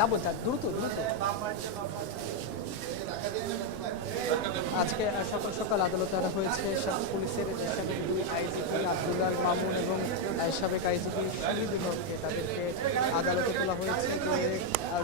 যাবো দ্রুত দ্রুত। আজকে সকাল সকাল আদালতে আনা হয়েছে পুলিশের সাবেক দুই আইজিপি আব্দুল্লাহ মামুন এবং সাবেক আইজিপি শহীদুলকে। তাদেরকে আদালতে তোলা হয়েছে, যে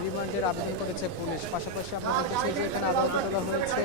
রিমান্ডের আবেদন করেছে পুলিশ। পাশাপাশি আমরা দেখেছি যে এখানে আদালতে তোলা হয়েছে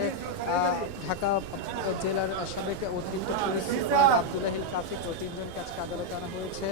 ঢাকা জেলার সাবেক অতিরিক্ত পুলিশ সুপার আব্দুল্লাহিল কাফিক ও তিনজনকে আজকে আদালতে আনা হয়েছে।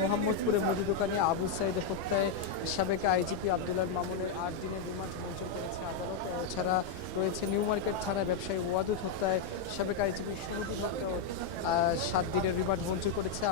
মোহাম্মদপুরে মুদি দোকানে আবু সাইদ হত্যায় সাবেক আইজিপি আব্দুল্লাহ মামুনের 8 দিনের রিমান্ড মঞ্জুর করেছে আদালত। এছাড়া রয়েছে নিউ মার্কেট থানায় ব্যবসায়ী ওয়াদুদ হত্যায় সাবেক আইজিপি শহীদুল হক 7 দিনের রিমান্ড মঞ্জুর করেছে।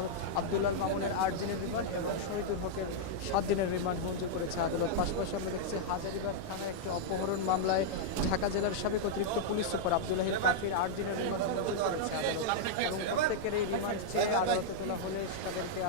আব্দুল্লাহ মামুনের 8 দিনের রিমান্ড এবং শহীদুল হকের 7 দিনের রিমান্ড মঞ্জুর করেছে আদালত। পাশাপাশি আমরা দেখছি হাজারীবাগ থানায় একটি অপহরণ মামলায় ঢাকা জেলার সাবেক অতিরিক্ত পুলিশ সুপার আব্দুল্লাহিল কাফির 8 দিনের রিমান্ড মঞ্জুর করেছে আদালত এবং প্রত্যেকের এই রিমান্ড চেয়ে আদালতে তোলা হলে তাদেরকে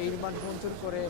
এই রিমান্ড মঞ্জুর করে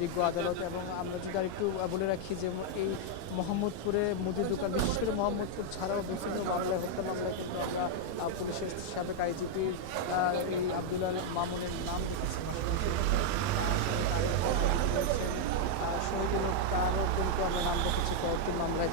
বিজ্ঞ আদালত। এবং আমরা যদি আরেকটু বলে রাখি যে এই মোহাম্মদপুরে মুদির দোকান, বিশেষ করে মোহাম্মদপুর ছাড়াও বিভিন্ন মামলায় হত্যা মামলায় কিন্তু আমরা পুলিশের সাবেক আইজিপির এই আব্দুল্লাহ মামুনের নাম দেখেছি। শহীদুল তারও কিন্তু আমরা নাম দেখেছি পরবর্তী মামলায়।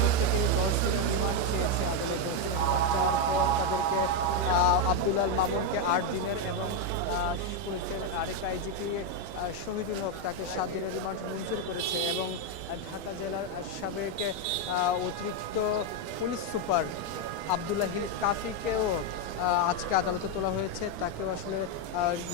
প্রত্যেকেই 10 দিনের রিমান্ড চেয়েছে আদালতে। যাওয়ার পর তাদেরকে আব্দুল্লাহ মামুনকে 8 দিনের এবং পুলিশের আরেক আইজিপি শহীদুল হক তাকে 7 দিনের রিমান্ড মঞ্জুর করেছে। এবং ঢাকা জেলার সাবেক অতিরিক্ত পুলিশ সুপার আব্দুল্লাহিল কাফিকেও আজকে আদালতে তোলা হয়েছে। তাকেও আসলে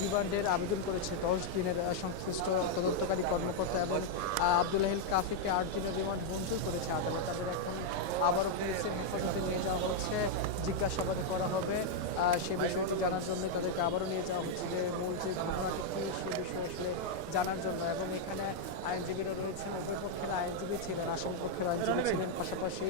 রিমান্ডের আবেদন করেছে 10 দিনের সংশ্লিষ্ট তদন্তকারী কর্মকর্তা। এবং আব্দুল্লাহিল কাফিকে 8 দিনের রিমান্ড মঞ্জুর করেছে আদালত। তাদের এখন আবারও পুলিশের হেফাজতে নিয়ে যাওয়া হচ্ছে, জিজ্ঞাসাবাদ করা হবে। সেই বিষয়টি জানার জন্য তাদেরকে আবারও নিয়ে যাওয়া হচ্ছে, যে মূল যে ঘটনাটি কী সে বিষয়ে আসলে জানার জন্য। এবং এখানে আইনজীবীরা রয়েছেন, উভয় পক্ষের আইনজীবী ছিলেন, আসামি পক্ষের আইনজীবী ছিলেন, পাশাপাশি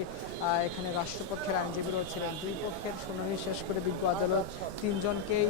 এখানে রাষ্ট্রপক্ষের আইনজীবীরাও ছিলেন। দুই পক্ষের শুনানি শেষ করে বিজ্ঞ আদালত তিনজনকেই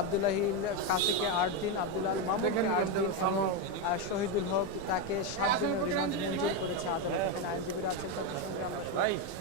আব্দুল্লাহিল কাফিকে 8 দিন, আব্দুল্লাহ মামুনকে 8 দিন এবং শহীদুল হক তাকে 7 দিনের রিমান্ড মঞ্জুর করেছে আদালত। এখানে আইনজীবীরা আছেন, তাদের সঙ্গে আমরা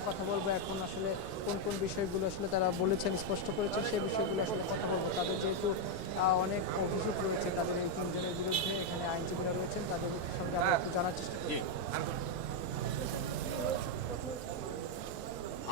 কথা বলবো। এখন আসলে কোন কোন বিষয়গুলো আসলে তারা বলেছেন, স্পষ্ট করেছেন, সেই বিষয়গুলো আসলে কথা বলবো। তাদের যেহেতু অনেক অভিযোগ রয়েছে তাদের এই তিনজনের বিরুদ্ধে, এখানে আইনজীবীরা রয়েছেন, তাদের সঙ্গে আমরা একটু জানার চেষ্টা করি।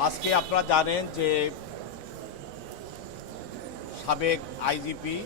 আজকে আপনারা জানেন যে সাবেক আইজিপি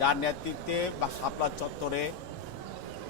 যার নেতৃত্বে বা শাপলা চত্বরে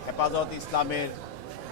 হেফাজত ইসলামের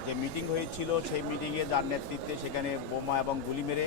যে মিটিং হয়েছিল, সেই মিটিংয়ে যার নেতৃত্বে সেখানে বোমা এবং গুলি মেরে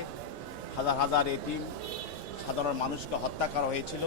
হাজার হাজার এতিম সাধারণ মানুষকে হত্যা করা হয়েছিল।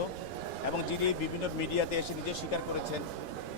এবং যিনি বিভিন্ন মিডিয়াতে এসে নিজে স্বীকার করেছেন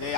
যে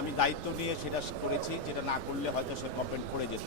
আমি দায়িত্ব নিয়ে সেটা করেছি, যেটা না করলে হয়তো সে কমপ্লেন করে যেত।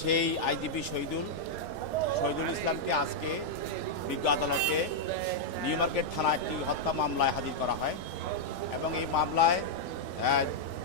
সেই আইজিপি শহীদুল ইসলামকে আজকে বিজ্ঞ আদালতে নিউ মার্কেট থানা একটি হত্যা মামলায় হাজির করা হয়। এবং এই মামলায়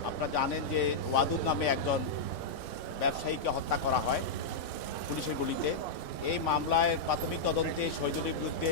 আপনারা জানেন যে ওয়াদুদ নামে একজন ব্যবসায়ীকে হত্যা করা হয় পুলিশের গুলিতে। এই মামলায় প্রাথমিক তদন্তে শহীদুলের বিরুদ্ধে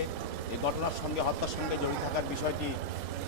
এই ঘটনার সঙ্গে হত্যার সঙ্গে জড়িত থাকার বিষয়টি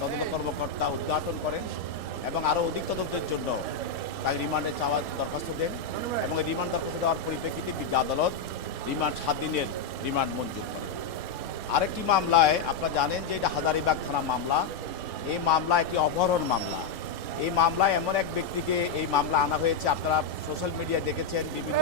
তদন্ত কর্মকর্তা উদ্ঘাটন করেন এবং আরও অধিক তদন্তের জন্য তাকে রিমান্ডে চাওয়ার দরখাস্ত দেন। এবং এই রিমান্ড দরখাস্ত দেওয়ার পরিপ্রেক্ষিতে বিজ্ঞ আদালত রিমান্ড 7 দিনের রিমান্ড মঞ্জুর করে। আরেকটি মামলায় আপনারা জানেন যে এটা হাজারীবাগ থানা মামলা। এই মামলা একটি অপহরণ মামলা। এই মামলায় এমন এক ব্যক্তিকে এই মামলা আনা হয়েছে, আপনারা সোশ্যাল মিডিয়ায় দেখেছেন, বিভিন্ন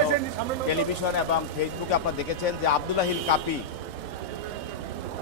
টেলিভিশন এবং ফেসবুকে আপনারা দেখেছেন যে আব্দুল্লাহিল কাফি,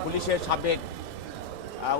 পুলিশের সাবেক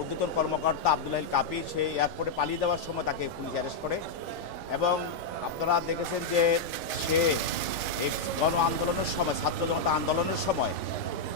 ঊর্ধ্বতন কর্মকর্তা আব্দুল্লাহিল কাফি, সে এয়ারপোর্টে পালিয়ে যাওয়ার সময় তাকে পুলিশ অ্যারেস্ট করে। এবং আপনারা দেখেছেন যে সে এই গণ আন্দোলনের সময়, ছাত্র জনতা আন্দোলনের সময়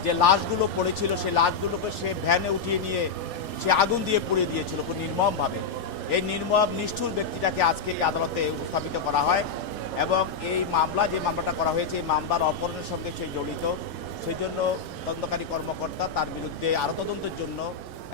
যে লাশগুলো পড়েছিল, সেই লাশগুলোকে সে ভ্যানে উঠিয়ে নিয়ে সে আগুন দিয়ে পুড়িয়ে দিয়েছিল খুব নির্মমভাবে। এই নির্মম নিষ্ঠুর ব্যক্তিটাকে আজকে এই আদালতে উপস্থাপিত করা হয়। এবং এই মামলা, যে মামলাটা করা হয়েছে, এই মামলার অপহরণের সঙ্গে সে জড়িত। সেই জন্য তদন্তকারী কর্মকর্তা তার বিরুদ্ধে আরও তদন্তের জন্য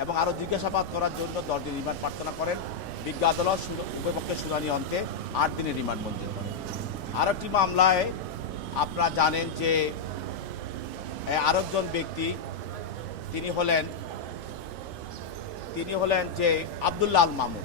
এবং আরও জিজ্ঞাসাবাদ করার জন্য 10 দিন রিমান্ড প্রার্থনা করেন। বিজ্ঞ আদালত উভয়পক্ষের শুনানি অন্তে 8 দিনের রিমান্ড মঞ্জুর করেন। আরেকটি মামলায় আপনারা জানেন যে আরেকজন ব্যক্তি, তিনি হলেন যে আব্দুল্লাহ আল মামুন,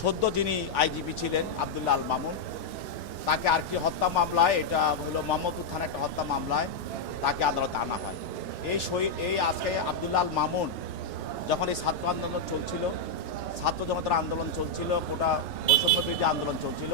সদ্য যিনি আইজিপি ছিলেন আব্দুল্লাহ আল মামুন। তাকে আর কি হত্যা মামলায়, এটা হলো মোহাম্মদপুর থানা একটা হত্যা মামলায় তাকে আদালতে আনা হয়। এই আজকে আব্দুল্লাহ আল মামুন যখন এই ছাত্র আন্দোলন চলছিল, ছাত্র জনতার আন্দোলন চলছিল, গোটা বৈষম্য বিরোধী আন্দোলন চলছিল,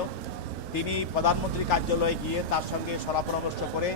তিনি প্রধানমন্ত্রী কার্যালয়ে গিয়ে তার সঙ্গে পরামর্শ করে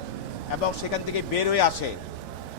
এবং সেখান থেকে বের হয়ে আসে।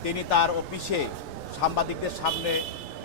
তিনি তার অফিসে সাংবাদিকদের সামনে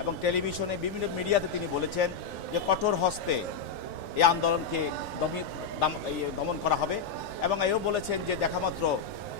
এবং টেলিভিশনে বিভিন্ন মিডিয়াতে তিনি বলেছেন যে কঠোর হস্তে এই আন্দোলনকে দমন করা হবে এবং এও বলেছেন যে দেখামাত্র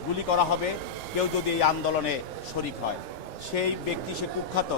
গুলি করা হবে কেউ যদি এই আন্দোলনে শরিক হয়। সেই ব্যক্তি, সে কুখ্যাত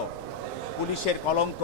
পুলিশের কলঙ্ক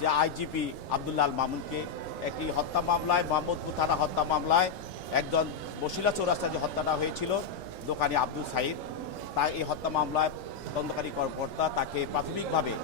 যে আইজিপি আব্দুল্লাহ আল মামুনকে একটি হত্যা মামলায়, মোহাম্মদপুর থানা হত্যা মামলায় একজন বসিলা চৌরাস্তায় যে হত্যাটা হয়েছিল দোকানি আব্দুল সাইদ, তাই এই হত্যা মামলায় তদন্তকারী কর্মকর্তা তাকে প্রাথমিকভাবে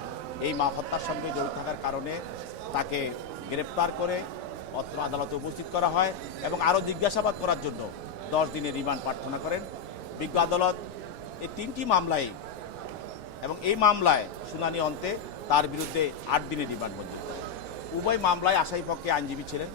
এই হত্যার সঙ্গে জড়িত থাকার কারণে তাকে গ্রেপ্তার করে অত্র আদালতে উপস্থিত করা হয় এবং আরও জিজ্ঞাসাবাদ করার জন্য 10 দিনের রিমান্ড প্রার্থনা করেন বিজ্ঞ আদালত। এই 3টি মামলায় এবং এই মামলায় শুনানি অন্তে তার বিরুদ্ধে 8 দিনের রিমান্ড মঞ্জুর করে। উভয় মামলায় আসামিপক্ষে আইনজীবী ছিলেন,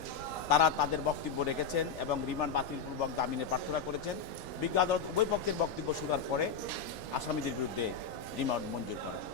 তারা তাদের বক্তব্য রেখেছেন এবং রিমান্ড বাতিলপূর্বক জামিনের প্রার্থনা করেছেন। বিজ্ঞ আদালত উভয় পক্ষের বক্তব্য শোনার পরে আসামিদের বিরুদ্ধে রিমান্ড মঞ্জুর করেন।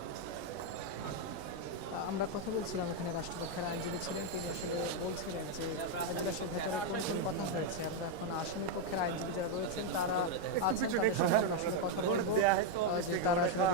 আমরা কথা বলছিলাম, এখানে রাষ্ট্রপক্ষের আইনজীবী ছিলেন, তিনি আসলে বলছিলেন যে এজলাসের ভেতরে কোন কোন কথা হয়েছে। আমরা এখন আসামি পক্ষের আইনজীবী যারা রয়েছেন তারা আছেন, তাদের সাথে আসলে কথা বলবো যে তারা আসলে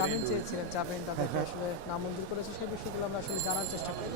জামিন চেয়েছিলেন, জামিন তাদেরকে আসলে নামঞ্জুর করেছে, সেই বিষয়গুলো আমরা আসলে জানার চেষ্টা করি।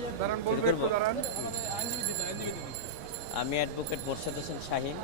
আমি অ্যাডভোকেট মোর্শেদ হোসেন শাহীন।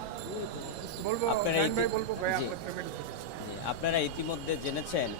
আপনারা ইতিমধ্যে জেনেছেন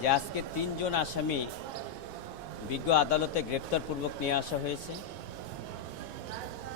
যে আজকে 3 জন আসামি বিজ্ঞ আদালতে গ্রেপ্তারপূর্বক নিয়ে আসা হয়েছে।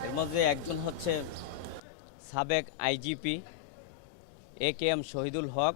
এর মধ্যে একজন হচ্ছে সাবেক আইজিপি AKM শহীদুল হক,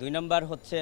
2 নম্বর হচ্ছে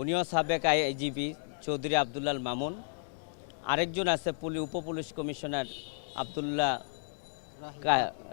উনিও সাবেক আইজিপি চৌধুরী আব্দুল্লাহ আল মামুন, আরেকজন আছে উপপুলিশ কমিশনার আব্দুল্লাহ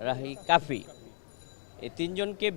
রাহি কাফি। এই 3 জনকে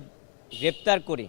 গ্রেপ্তার করে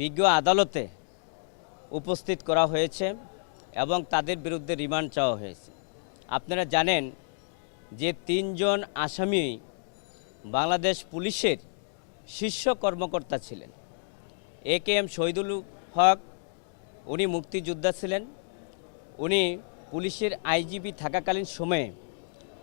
বিজ্ঞ আদালতে উপস্থিত করা হয়েছে এবং তাদের বিরুদ্ধে রিমান্ড চাওয়া হয়েছে। আপনারা জানেন যে 3 জন আসামি বাংলাদেশ পুলিশের শীর্ষ কর্মকর্তা ছিলেন। AKM শহীদুল হক উনি মুক্তিযোদ্ধা ছিলেন, উনি পুলিশের আইজিপি থাকাকালীন সময়ে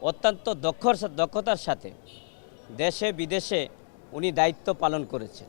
অত্যন্ত দক্ষতার সাথে দেশে বিদেশে উনি দায়িত্ব পালন করেছেন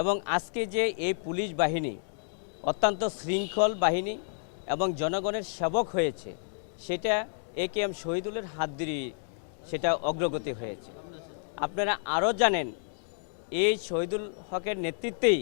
এবং আজকে যে এই পুলিশ বাহিনী অত্যন্ত শৃঙ্খল বাহিনী এবং জনগণের সেবক হয়েছে, সেটা AKM শহীদুলের হাত ধরে সেটা অগ্রগতি হয়েছে। আপনারা আরও জানেন এই শহীদুল হকের নেতৃত্বেই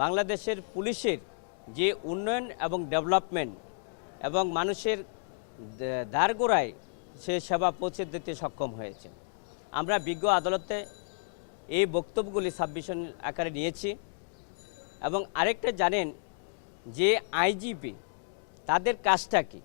বাংলাদেশের পুলিশের যে উন্নয়ন এবং ডেভেলপমেন্ট এবং মানুষের দ্বারগোড়ায় সে সেবা পৌঁছে দিতে সক্ষম হয়েছে। আমরা বিজ্ঞ আদালতে এই বক্তব্যগুলি সাবমিশন আকারে নিয়েছি এবং আরেকটা জানেন যে আইজিপি তাদের কাজটা কি,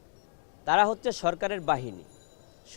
তারা হচ্ছে সরকারের বাহিনী,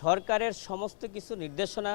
সরকারের সমস্ত কিছু নির্দেশনা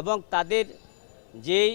এবং তাদের যেই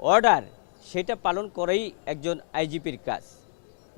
অর্ডার সেটা পালন করেই একজন আইজিপির কাজ।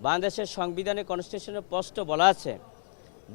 বাংলাদেশের সংবিধানে কনস্টিটিউশনে স্পষ্ট বলা আছে,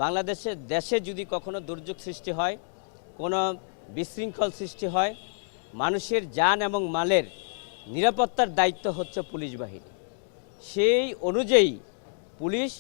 বাংলাদেশের দেশে যদি কখনো দুর্যোগ সৃষ্টি হয়, কোনো বিশৃঙ্খল সৃষ্টি হয়, মানুষের জান এবং মালের নিরাপত্তার দায়িত্ব হচ্ছে পুলিশ বাহিনী। সেই অনুযায়ী পুলিশ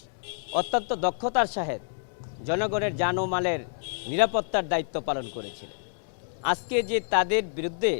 অত্যন্ত দক্ষতার সাথে জনগণের জান ও মালের নিরাপত্তার দায়িত্ব পালন করেছিল। আজকে যে তাদের বিরুদ্ধে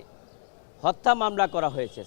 হত্যা মামলা করা হয়েছে,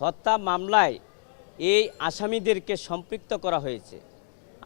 হত্যা মামলায় এই আসামিদেরকে সম্পৃক্ত করা হয়েছে।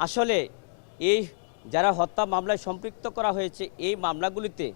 আসলে এই যারা হত্যা মামলায় সম্পৃক্ত করা হয়েছে, এই মামলাগুলিতে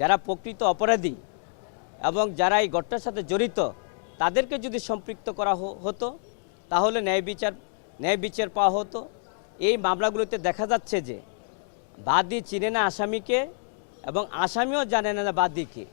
যারা প্রকৃত অপরাধী এবং যারা এই ঘটনার সাথে জড়িত তাদেরকে যদি সম্পৃক্ত করা হতো তাহলে ন্যায় বিচার পাওয়া হতো। এই মামলাগুলিতে দেখা যাচ্ছে যে বাদী চিনে না আসামিকে এবং আসামিও জানে না বাদীকে।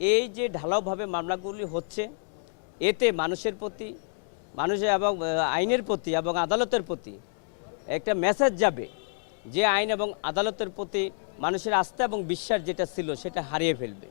এই যে ঢালাওভাবে মামলাগুলি হচ্ছে, এতে মানুষের এবং আইনের প্রতি এবং আদালতের প্রতি একটা মেসেজ যাবে যে আইন এবং আদালতের প্রতি মানুষের আস্থা এবং বিশ্বাস যেটা ছিল সেটা হারিয়ে ফেলবে।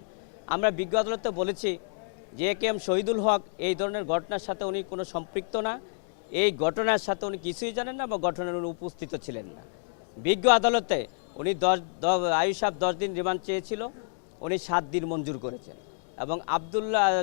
আমরা বিজ্ঞ আদালতে বলেছি যে AKM শহীদুল হক এই ধরনের ঘটনার সাথে উনি কোনো সম্পৃক্ত না, এই ঘটনার সাথে উনি কিছুই জানেন না বা ঘটনার উনি উপস্থিত ছিলেন না। বিজ্ঞ আদালতে উনি আয়ুষাব 10 দিন রিমান্ড চেয়েছিল, উনি 7 দিন মঞ্জুর করেছেন এবং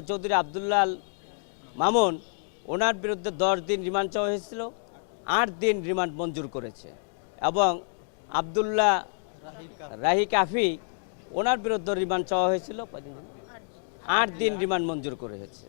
চৌধুরী আব্দুল্লাহ আল মামুন ওনার বিরুদ্ধে 10 দিন রিমান্ড চাওয়া হয়েছিল, 8 দিন রিমান্ড মঞ্জুর করেছে। এবং আব্দুল্লাহ রাহি কাফি ওনার বিরুদ্ধে রিমান্ড চাওয়া হয়েছিল 8 দিন রিমান্ড মঞ্জুর করে হয়েছে।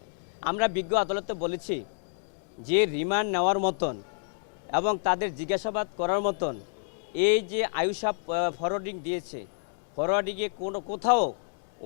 আমরা বিজ্ঞ আদালতে বলেছি যে রিমান্ড নেওয়ার মতন এবং তাদের জিজ্ঞাসাবাদ করার মতন এই যে আয়ুষা ফরওয়ার্ডিং দিয়েছে, ফরওয়ার্ডিংয়ে কোথাও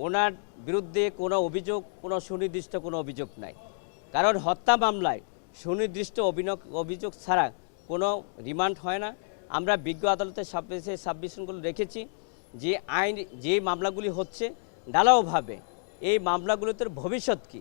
ওনার বিরুদ্ধে কোনো অভিযোগ, কোনো সুনির্দিষ্ট কোনো অভিযোগ নাই। কারণ হত্যা মামলায় সুনির্দিষ্ট অভিযোগ ছাড়া কোনো রিমান্ড হয় না। আমরা বিজ্ঞ আদালতের সাবমিশনগুলো রেখেছি যে আইন যে মামলাগুলি হচ্ছে ঢালাওভাবে এই মামলাগুলোতে ভবিষ্যৎ কী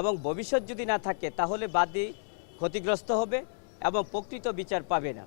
এবং ভবিষ্যৎ যদি না থাকে তাহলে বাদী ক্ষতিগ্রস্ত হবে এবং প্রকৃত বিচার পাবে না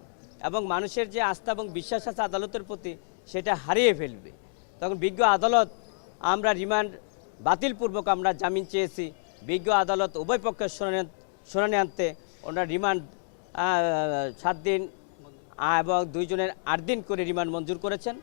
এবং মানুষের যে আস্থা এবং বিশ্বাস আছে আদালতের প্রতি সেটা হারিয়ে ফেলবে। তখন বিজ্ঞ আদালত আমরা রিমান্ড বাতিলপূর্বক আমরা জামিন চেয়েছি। বিজ্ঞ আদালত উভয় পক্ষের শুনানি আনতে ওনার রিমান্ড 7 দিন এবং 2 জনের 8 দিন করে রিমান্ড মঞ্জুর করেছেন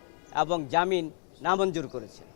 এবং জামিন নামঞ্জুর করেছেন।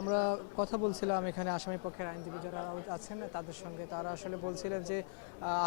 আমরা কথা বলছিলাম এখানে আসামি পক্ষের আইনজীবী যারা আছেন তাদের সঙ্গে। তারা আসলে বলছিলেন যে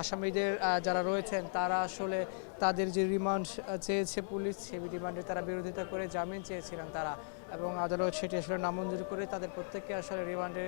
আসামিদের যারা রয়েছেন তারা আসলে তাদের যে রিমান্ড চেয়েছে পুলিশ, সেই রিমান্ডে তারা বিরোধিতা করে জামিন চেয়েছিলেন তারা, এবং আদালত সেটি আসলে নামঞ্জুর করে তাদের প্রত্যেককে আসলে রিমান্ডে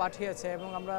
পাঠিয়েছে। এবং আমরা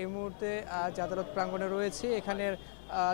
এই মুহূর্তে যে আদালত প্রাঙ্গণে রয়েছি, এখানের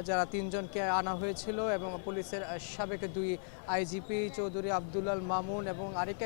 যারা 3 জনকে আনা হয়েছিল এবং পুলিশের সাবেক 2 আইজিপি চৌধুরী আব্দুল্লাল মামুন এবং আরেক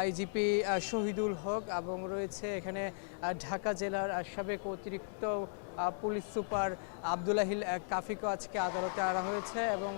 আইজিপি শহীদুল হক, এবং রয়েছে এখানে ঢাকা জেলার সাবেক অতিরিক্ত পুলিশ সুপার আব্দুল্লাহিল কাফিকে আজকে আদালতে আনা হয়েছে এবং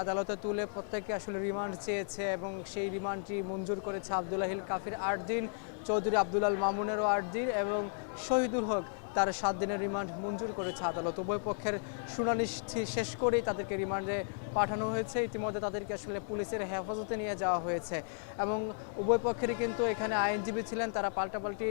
আদালতে তুলে প্রত্যেকে আসলে রিমান্ড চেয়েছে এবং সেই রিমান্ডটি মঞ্জুর করেছে আব্দুল্লাহিল কাফির 8 দিন, চৌধুরী আব্দুল্লাল মামুনেরও 8 দিন এবং শহীদুল হক তার 7 দিনের রিমান্ড মঞ্জুর করেছে আদালত। উভয় পক্ষের শুনানি শেষ করেই তাদেরকে রিমান্ডে পাঠানো হয়েছে। ইতিমধ্যে তাদেরকে আসলে পুলিশের হেফাজতে নিয়ে যাওয়া হয়েছে এবং উভয় পক্ষেরই কিন্তু এখানে আইনজীবী ছিলেন, তারা পাল্টাপাল্টি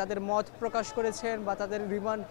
তাদের মত প্রকাশ করেছেন বা তাদের রিমান্ড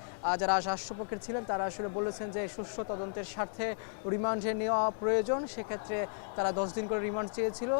যারা রাষ্ট্রপক্ষের ছিলেন তারা আসলে বলেছেন যে সুষ্ঠু তদন্তের স্বার্থে রিমান্ডে নেওয়া প্রয়োজন। সেক্ষেত্রে তারা 10 দিন করে রিমান্ড চেয়েছিল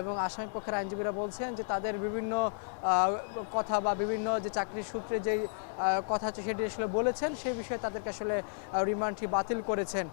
এবং আসামি পক্ষের আইনজীবীরা বলছেন যে তাদের বিভিন্ন কথা বা বিভিন্ন যে চাকরির সূত্রে যেই কথা আছে সেটি আসলে বলেছেন, সেই বিষয়ে তাদেরকে আসলে রিমান্ডটি বাতিল করেছেন।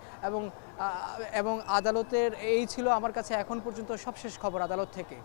এবং আদালতের এই ছিল আমার কাছে এখন পর্যন্ত সবশেষ খবর আদালত থেকে।